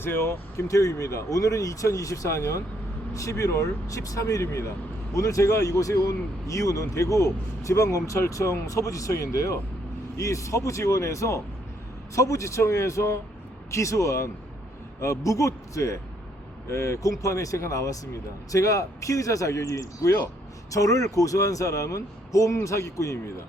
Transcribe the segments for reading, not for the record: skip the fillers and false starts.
안녕하세요, 김태우입니다. 오늘은 2024년 11월 13일입니다. 오늘 제가 이곳에 온 이유는 대구 지방검찰청 서부지청인데요. 이 서부지청에서 기소한 무고죄 공판에 제가 나왔습니다. 제가 피의자 자격이고요. 저를 고소한 사람은 보험사기꾼입니다.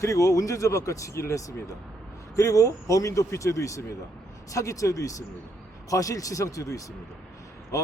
그리고 운전자 바꿔치기를 했습니다. 그리고 범인도피죄도 있습니다. 사기죄도 있습니다. 과실치상죄도 있습니다.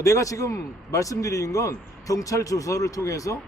내가 지금 말씀드린 건 경찰 조사를 통해서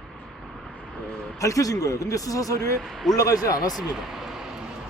밝혀진 거예요. 근데 수사 서류에 올라가지 않았습니다.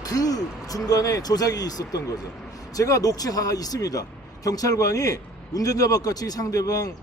그 중간에 조작이 있었던 거죠. 제가 녹취 다 있습니다. 경찰관이 운전자 바꿔치기 상대방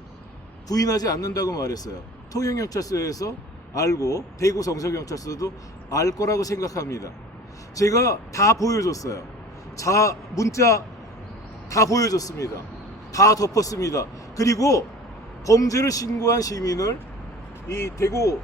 부인하지 않는다고 말했어요. 통영경찰서에서 알고 대구 성서경찰서도 알 거라고 생각합니다. 제가 다 보여줬어요. 문자 다 보여줬습니다. 다 덮었습니다. 그리고 범죄를 신고한 시민을 이 대구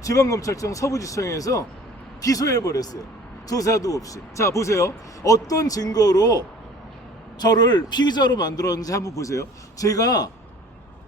지방검찰청 서부지청에서 기소해버렸어요. 조사도 없이. 자, 보세요. 어떤 증거로 저를 피의자로 만들었는지 한번 보세요. 제가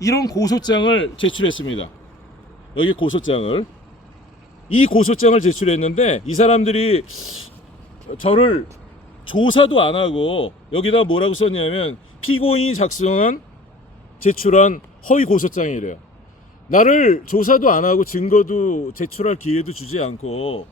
이런 고소장을 제출했습니다. 여기 이 고소장을 제출했는데 이 사람들이 저를 조사도 안 하고 여기다 뭐라고 썼냐면 피고인이 제출한 허위 고소장이래요. 나를 조사도 안 하고 증거도 제출할 기회도 주지 않고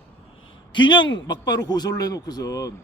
그냥 막바로 고소를 해놓고선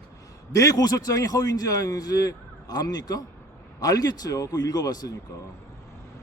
내 고소장이 허위인지 아닌지 압니까? 알겠죠. 그거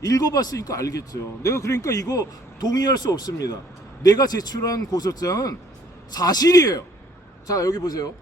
읽어봤으니까 알겠죠. 내가 그러니까 이거 동의할 수 없습니다. 내가 제출한 고소장은 사실이에요. 자, 여기 보세요.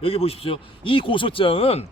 여기 보십시오. 이 고소장은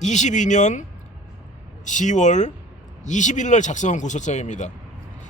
22년 10월 20일 날 작성한 고소장입니다.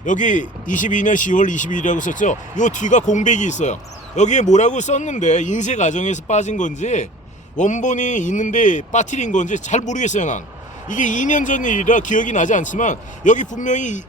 여기 22년 10월 20일이라고 썼죠. 요 뒤가 공백이 있어요. 여기에 뭐라고 썼는데 인쇄 과정에서 빠진 건지 원본이 있는데 빠뜨린 건지 잘 모르겠어요. 난 이게 2년 전 일이라 기억이 나지 않지만 여기 분명히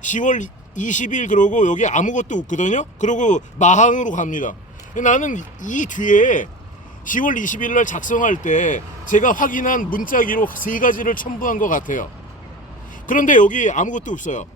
10월 20일 그러고 여기 아무것도 없거든요. 그러고 마항으로 갑니다. 나는 이 뒤에 10월 20일 날 작성할 때 제가 확인한 문자 기록 3가지를 첨부한 것 같아요. 그런데 여기 아무것도 없어요.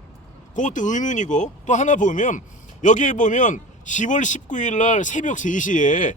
그것도 의문이고, 또 하나 보면 여기에 보면 10월 19일 날 새벽 3시에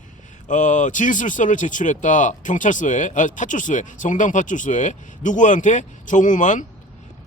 진술서를 제출했다. 경찰서에, 파출소에, 성당 파출소에 누구한테? 정우만,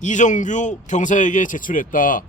이정규 경사에게 제출했다.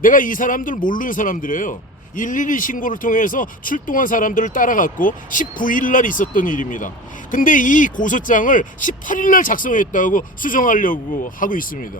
내가 이 사람들 모르는 사람들이에요. 112 신고를 통해서 출동한 사람들을 따라갔고 19일 날 있었던 일입니다. 근데 이 고소장을 18일 날 작성했다고 수정하려고 하고 있습니다.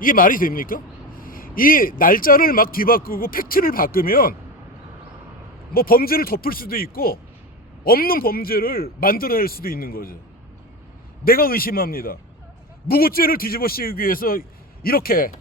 이게 말이 됩니까? 이 날짜를 막 뒤바꾸고 팩트를 바꾸면 뭐 범죄를 덮을 수도 있고 없는 범죄를 만들어낼 수도 있는 거죠. 내가 의심합니다. 무고죄를 뒤집어 씌우기 위해서 이렇게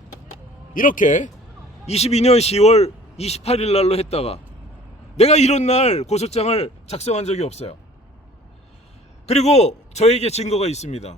22년 10월 28일 날로 했다가 내가 이런 날 고소장을 작성한 적이 없어요. 그리고 저에게 증거가 있습니다.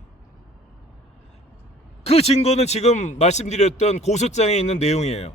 그 증거는 지금 말씀드렸던 고소장에 있는 내용이에요.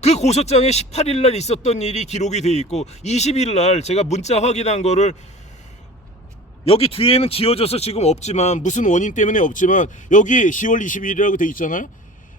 그 고소장에 18일 날 있었던 일이 기록이 돼 있고 20일 날 제가 문자 확인한 거를 여기 뒤에는 지워져서 지금 없지만 무슨 원인 때문에 없지만 여기 10월 20일이라고 돼 있잖아요.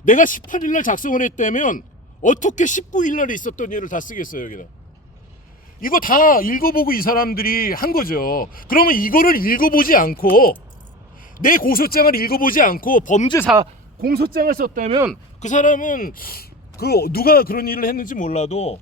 내가 18일 날 작성을 했다면 어떻게 19일 날에 있었던 일을 다 쓰겠어요, 여기다. 이거 다 읽어보고 이 사람들이 한 거죠. 그러면 이거를 읽어보지 않고 내 고소장을 읽어보지 않고 공소장을 썼다면 그 사람은 누가 그런 일을 했는지 몰라도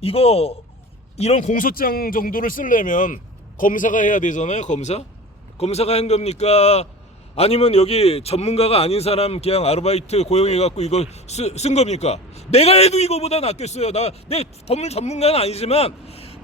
이런 공소장 정도를 쓰려면 검사가 해야 되잖아요. 검사가 한 겁니까? 아니면 여기 전문가가 아닌 사람 그냥 아르바이트 고용해갖고 이거 쓴 겁니까? 내가 해도 이거보다 낫겠어요. 내 법률 전문가는 아니지만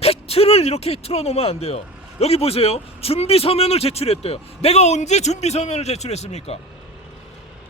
팩트를 이렇게 틀어놓으면 안 돼요. 여기 보세요. 준비 서면을 제출했대요. 내가 언제 준비 서면을 제출했습니까?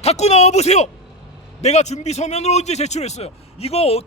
갖고 나와 보세요. 내가 준비 서면을 언제 제출했어요? 이거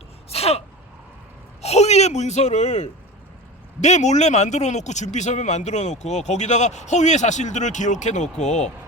허위의 문서를 내 몰래 만들어 놓고 준비 서면 만들어 놓고 거기다가 허위의 사실들을 기록해 놓고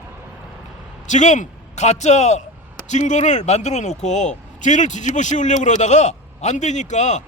지금 가짜 증거를 만들어 놓고 죄를 뒤집어 씌우려고 그러다가 안 되니까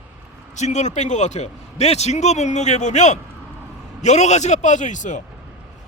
증거를 뺀 것 같아요. 내 증거 목록에 보면 여러 가지가 빠져 있어요.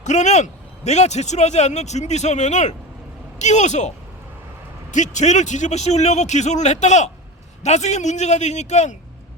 그러면 내가 제출하지 않는 준비 서면을 끼워서 죄를 뒤집어 씌우려고 기소를 했다가 나중에 문제가 되니까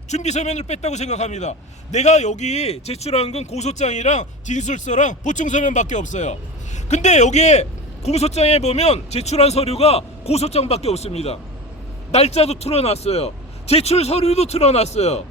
준비 서면을 뺐다고 생각합니다. 내가 여기 제출한 건 고소장이랑 진술서랑 보충 서면밖에 없어요. 근데 여기에 고소장에 보면 제출한 서류가 고소장밖에 없습니다. 날짜도 틀어놨어요. 제출 서류도 틀어놨어요.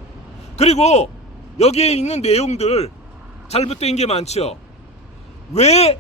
그리고 여기에 있는 내용들 잘못된 게 많죠. 왜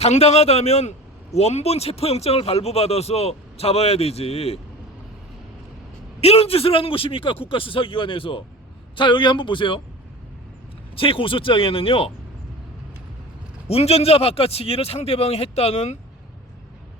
당당하다면 원본 체포영장을 발부받아서 잡아야 되지, 이런 짓을 하는 것입니까? 국가수사기관에서. 자, 여기 한번 보세요. 제 고소장에는요, 운전자 바꿔치기를 상대방이 했다는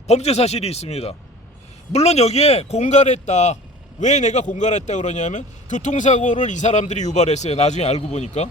범죄 사실이 있습니다. 물론 여기에 공갈했다. 왜 내가 공갈했다 그러냐면 교통사고를 이 사람들이 유발했어요. 나중에 알고 보니까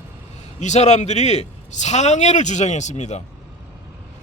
이 사람들이 상해를 주장했습니다.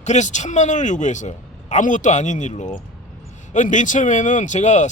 그래서 1,000만 원을 요구했어요. 아무것도 아닌 일로. 맨 처음에는 제가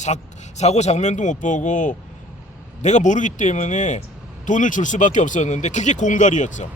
사고 장면도 못 보고 내가 모르기 때문에 돈을 줄 수밖에 없었는데 그게 공갈이었죠.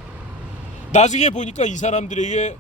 나중에 보니까 이 사람들에게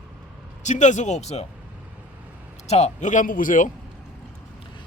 진단서가 없어요. 자, 여기 한번 보세요.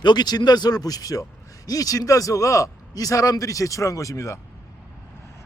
여기 진단서를 보십시오. 이 진단서가 이 사람들이 제출한 것입니다.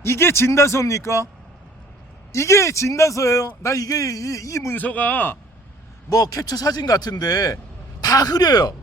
이게 진단서입니까? 이게 진단서예요. 나 이게 이 문서가 뭐 캡처 사진 같은데 다 흐려요.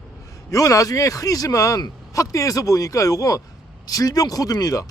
요 나중에 흐리지만 확대해서 보니까 요거 질병 코드입니다.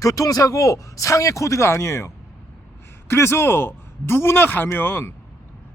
교통사고 상해 코드가 아니에요. 그래서 누구나 가면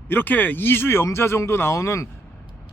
이렇게 2주 염자 정도 나오는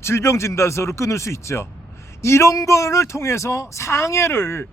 질병 진단서를 끊을 수 있죠. 이런 거를 통해서 상해를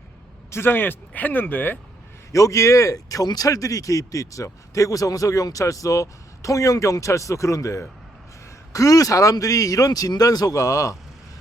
주장했는데 여기에 경찰들이 개입돼 있죠. 대구 성서경찰서, 통영경찰서, 그런 데예요. 그 사람들이 이런 진단서가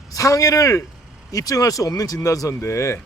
상해를 입증할 수 없는 진단서인데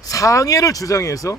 상해를 주장해서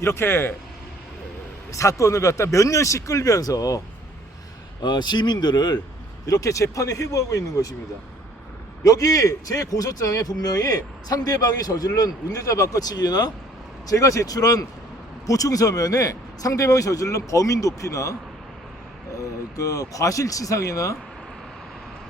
이렇게 사건을 갖다 몇 년씩 끌면서 시민들을 이렇게 재판에 회부하고 있는 것입니다. 여기 제 고소장에 분명히 상대방이 저지른 운전자 바꿔치기나 제가 제출한 보충서면에 상대방이 저지른 범인 도피나 그 과실치상이나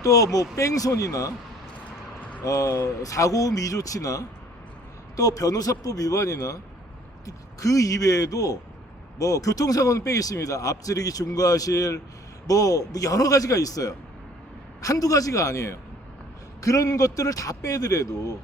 또 뭐 뺑소니나 사고 미조치나 또 변호사법 위반이나 그 이외에도 뭐 교통사고는 빼겠습니다. 앞지르기 중과실 뭐 여러 가지가 있어요. 한두 가지가 아니에요. 그런 것들을 다 빼더라도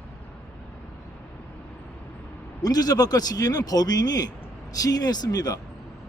운전자 바꿔치기는 법인이 시인했습니다.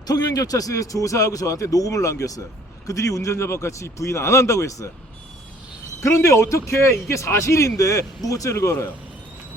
통영경찰서에서 조사하고 저한테 녹음을 남겼어요. 그들이 운전자 바꿔치기 부인 안 한다고 했어요. 그런데 어떻게 이게 사실인데 무고죄를 걸어요?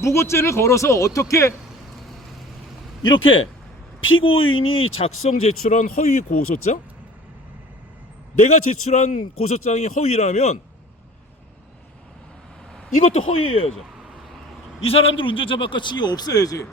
무고죄를 걸어서 어떻게 이렇게 피고인이 작성 제출한 허위 고소장? 내가 제출한 고소장이 허위라면 이것도 허위해야죠. 이 사람들 운전자 바꿔치기가 없어야지.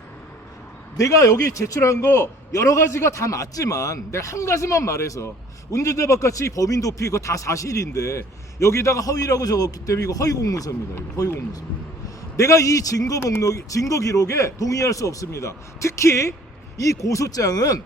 내가 여기 제출한 거 여러 가지가 다 맞지만 내가 한 가지만 말해서 운전자 바꿔치기 범인 도피 이거 다 사실인데 여기다가 허위라고 적었기 때문에 이거 허위 공문서입니다. 이거 허위 공문서. 내가 이 증거 증거 기록에 동의할 수 없습니다. 특히 이 고소장은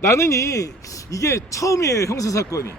나는 이게 처음이에요. 형사 사건이.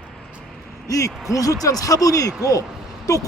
이 고소장 사본이 있고 또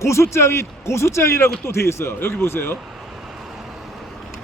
고소장이라고 또 돼 있어요. 여기 보세요.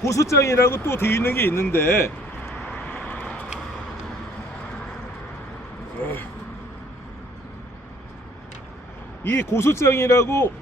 고소장이라고 또 돼 있는 게 있는데 이 고소장이라고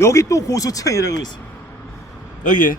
여기 또 고소장이라고 있어요. 여기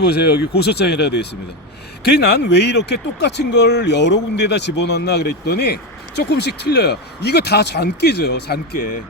보세요. 여기 고소장이라고 되어 있습니다. 그래 난 왜 이렇게 똑같은 걸 여러 군데다 집어넣나 그랬더니 조금씩 틀려요. 이거 다 잔꾀죠. 잔꾀.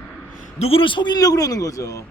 누구를 속이려고 그러는 거죠.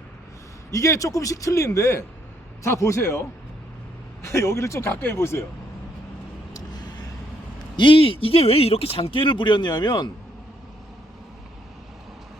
이게 조금씩 틀린데 자 보세요. 여기를 좀 가까이 보세요. 이게 왜 이렇게 잔꾀를 부렸냐면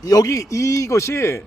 여기 이것이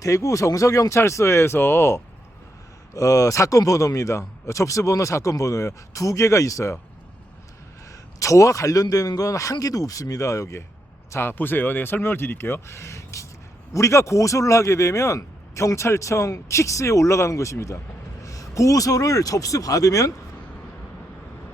대구 성서경찰서에서 사건 번호입니다. 접수 번호, 사건 번호예요. 2개가 있어요. 저와 관련되는 건 한 개도 없습니다. 여기에. 자 보세요. 내가 설명을 드릴게요. 우리가 고소를 하게 되면 경찰청 킥스에 올라가는 것입니다. 고소를 접수받으면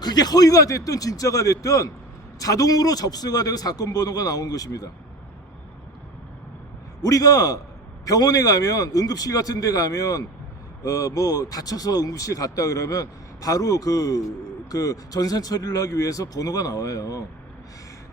그게 허위가 됐든 진짜가 됐든 자동으로 접수가 되고 사건 번호가 나오는 것입니다. 우리가 병원에 가면, 응급실 같은 데 가면 뭐 다쳐서 응급실 갔다 그러면 바로 그 전산 처리를 하기 위해서 번호가 나와요.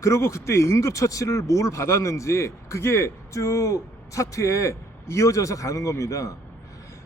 그리고 그때 응급처치를 뭘 받았는지 그게 쭉 차트에 이어져서 가는 겁니다.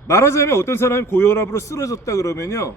말하자면 어떤 사람이 고혈압으로 쓰러졌다 그러면요,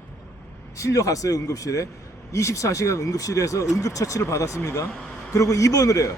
실려갔어요. 응급실에 24시간 응급실에서 응급처치를 받았습니다. 그리고 입원을 해요.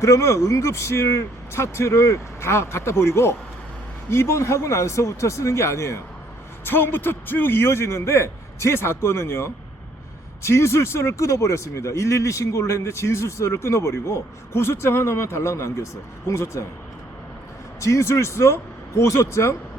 그러면 응급실 차트를 다 갖다 버리고 입원하고 나서부터 쓰는 게 아니에요. 처음부터 쭉 이어지는데, 제 사건은요, 진술서를 끊어버렸습니다. 112 신고를 했는데 진술서를 끊어버리고 고소장 하나만 달랑 남겼어요. 공소장, 진술서, 고소장,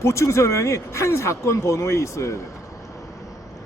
보충서면이 한 사건 번호에 있어야 돼요.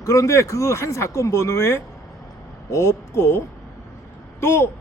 그런데 그 한 사건 번호에 없고 또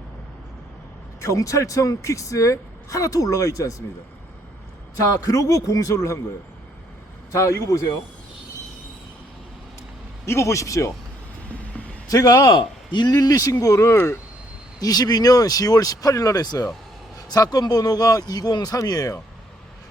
경찰청 퀵스에 하나 더 올라가 있지 않습니다. 자, 그러고 공소를 한 거예요. 자, 이거 보세요. 이거 보십시오. 제가 112 신고를 22년 10월 18일 날 했어요. 사건 번호가 2032예요.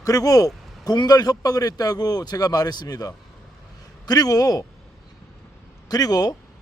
그리고 공갈 협박을 했다고 제가 말했습니다. 그리고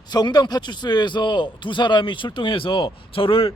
성당 파출소에서 두 사람이 출동해서 저를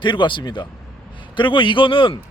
데리고 갔습니다. 그리고 이거는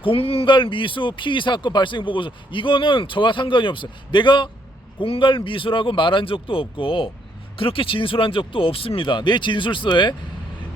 공갈 미수 피의 사건 발생 보고서, 이거는 저와 상관이 없어요. 내가 공갈 미수라고 말한 적도 없고 그렇게 진술한 적도 없습니다. 내 진술서에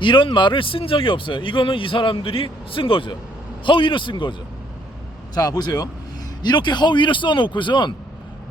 이런 말을 쓴 적이 없어요. 이거는 이 사람들이 쓴 거죠. 허위로 쓴 거죠. 자, 보세요. 이렇게 허위로 써놓고선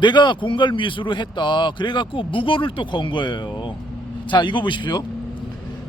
내가 공갈 미수로 했다 그래갖고 무고를 또 건 거예요. 자, 이거 보십시오.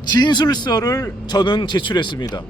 진술서를 저는 제출했습니다.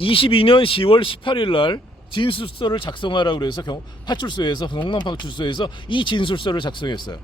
22년 10월 18일 날 진술서를 작성하라고 그래서 파출소에서, 성남 파출소에서 이 진술서를 작성했어요.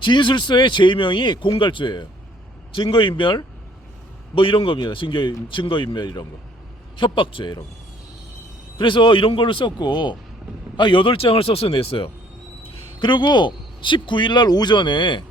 진술서의 죄명이 공갈죄예요. 증거인멸 뭐 이런 겁니다. 증거인멸 이런 거, 협박죄 이런 거. 그래서 이런 걸로 썼고 8장을 써서 냈어요. 그리고 19일 날 오전에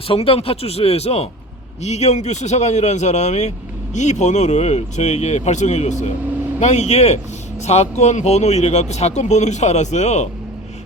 성당 파출소에서 이경규 수사관이라는 사람이 이 번호를 저에게 발송해 줬어요. 난 이게 사건 번호 이래갖고 사건 번호인 줄 알았어요.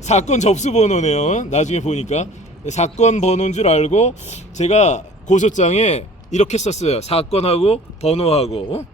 사건 접수 번호네요. 나중에 보니까 사건 번호인 줄 알고 제가 고소장에 이렇게 썼어요. 사건하고 번호하고.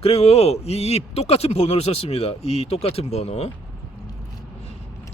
그리고 이 똑같은 번호를 썼습니다. 이 똑같은 번호.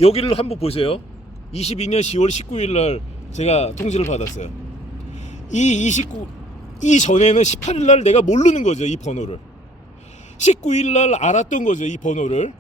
여기를 한번 보세요. 22년 10월 19일 날 제가 통지를 받았어요. 이 전에는 18일 날 내가 모르는 거죠. 이 번호를. 19일 날 알았던 거죠. 이 번호를.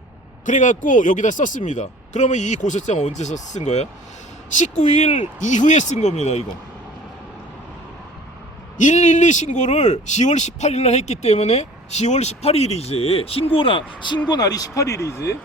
그래갖고 여기다 썼습니다. 그러면 이 고소장 언제 쓴 거예요? 19일 이후에 쓴 겁니다. 이거 112 신고를 10월 18일 날 했기 때문에 10월 18일이지 신고 날이 18일이지.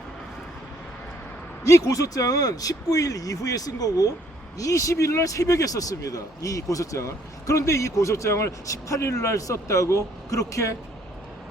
이 고소장은 19일 이후에 쓴 거고 20일 날 새벽에 썼습니다. 이 고소장을. 그런데 이 고소장을 18일 날 썼다고 그렇게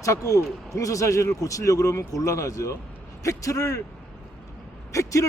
자꾸 공소사실을 고치려고 그러면 곤란하죠. 팩트를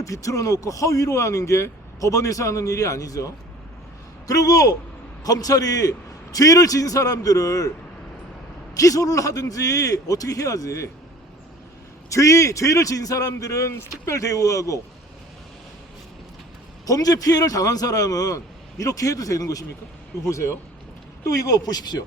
비틀어 놓고 허위로 하는 게 법원에서 하는 일이 아니죠. 그리고 검찰이 죄를 지은 사람들을 기소를 하든지 어떻게 해야지. 죄를 지은 사람들은 특별 대우하고 범죄 피해를 당한 사람은 이렇게 해도 되는 것입니까? 이거 보세요. 또 이거 보십시오.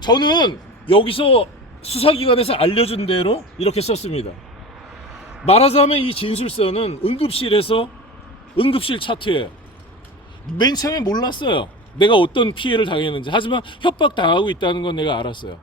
저는 여기서 수사기관에서 알려준 대로 이렇게 썼습니다. 말하자면 이 진술서는 응급실 차트예요. 맨 처음에 몰랐어요. 내가 어떤 피해를 당했는지. 하지만 협박당하고 있다는 건 내가 알았어요.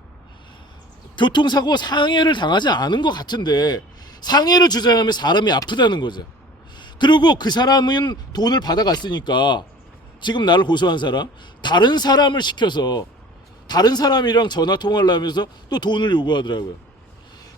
교통사고 상해를 당하지 않은 것 같은데 상해를 주장하면 사람이 아프다는 거죠. 그리고 그 사람은 돈을 받아갔으니까 지금 나를 고소한 사람, 다른 사람을 시켜서 다른 사람이랑 전화 통화를 하면서 또 돈을 요구하더라고요.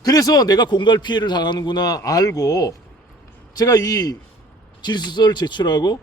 그래서 내가 공갈 피해를 당하는구나 알고 제가 이 진술서를 제출하고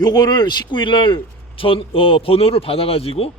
요거를 19일 날 번호를 받아가지고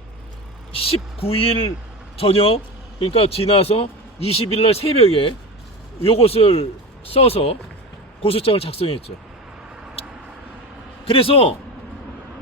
19일 저녁, 그러니까 지나서 20일 날 새벽에 요것을 써서 고소장을 작성했죠. 그래서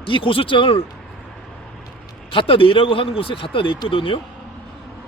이 고소장을 갖다 내라고 하는 곳에 갖다 냈거든요.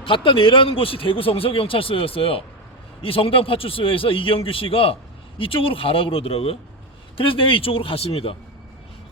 갖다 내라는 곳이 대구 성서경찰서였어요. 이 정당 파출소에서 이경규 씨가 이쪽으로 가라 그러더라고요. 그래서 내가 이쪽으로 갔습니다.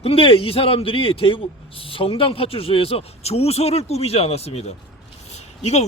근데 이 사람들이 대구 성당 파출소에서 조서를 꾸미지 않았습니다. 이거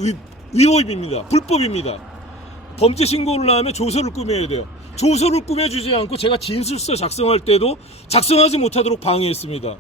위법입니다. 불법입니다. 범죄 신고를 하면 조서를 꾸며야 돼요. 조서를 꾸며주지 않고 제가 진술서 작성할 때도 작성하지 못하도록 방해했습니다.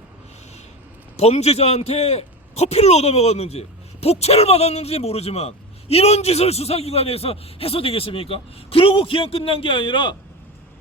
범죄자한테 커피를 얻어먹었는지 복채를 받았는지 모르지만 이런 짓을 수사기관에서 해서 되겠습니까? 그러고 그냥 끝난 게 아니라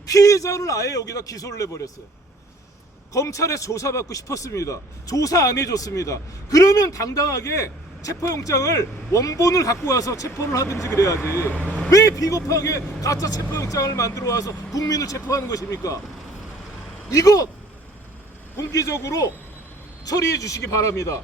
피해자를 아예 여기다 기소를 해버렸어요. 검찰에서 조사받고 싶었습니다. 조사 안 해줬습니다. 그러면 당당하게 체포영장을 원본을 갖고 와서 체포를 하든지 그래야지. 왜 비겁하게 가짜 체포영장을 만들어 와서 국민을 체포하는 것입니까? 이거 공개적으로 처리해 주시기 바랍니다.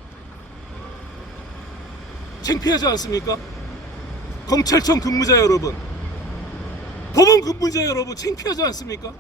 창피하지 않습니까? 검찰청 근무자 여러분, 법원 근무자 여러분, 창피하지 않습니까?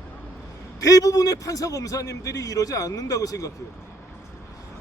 대부분의 판사 검사님들이 이러지 않는다고 생각해요.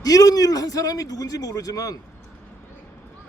이런 일을 한 사람이 누군지 모르지만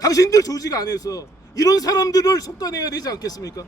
당신들 조직 안에서 이런 사람들을 속단해야 되지 않겠습니까?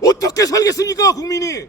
어떻게 살겠습니까? 국민이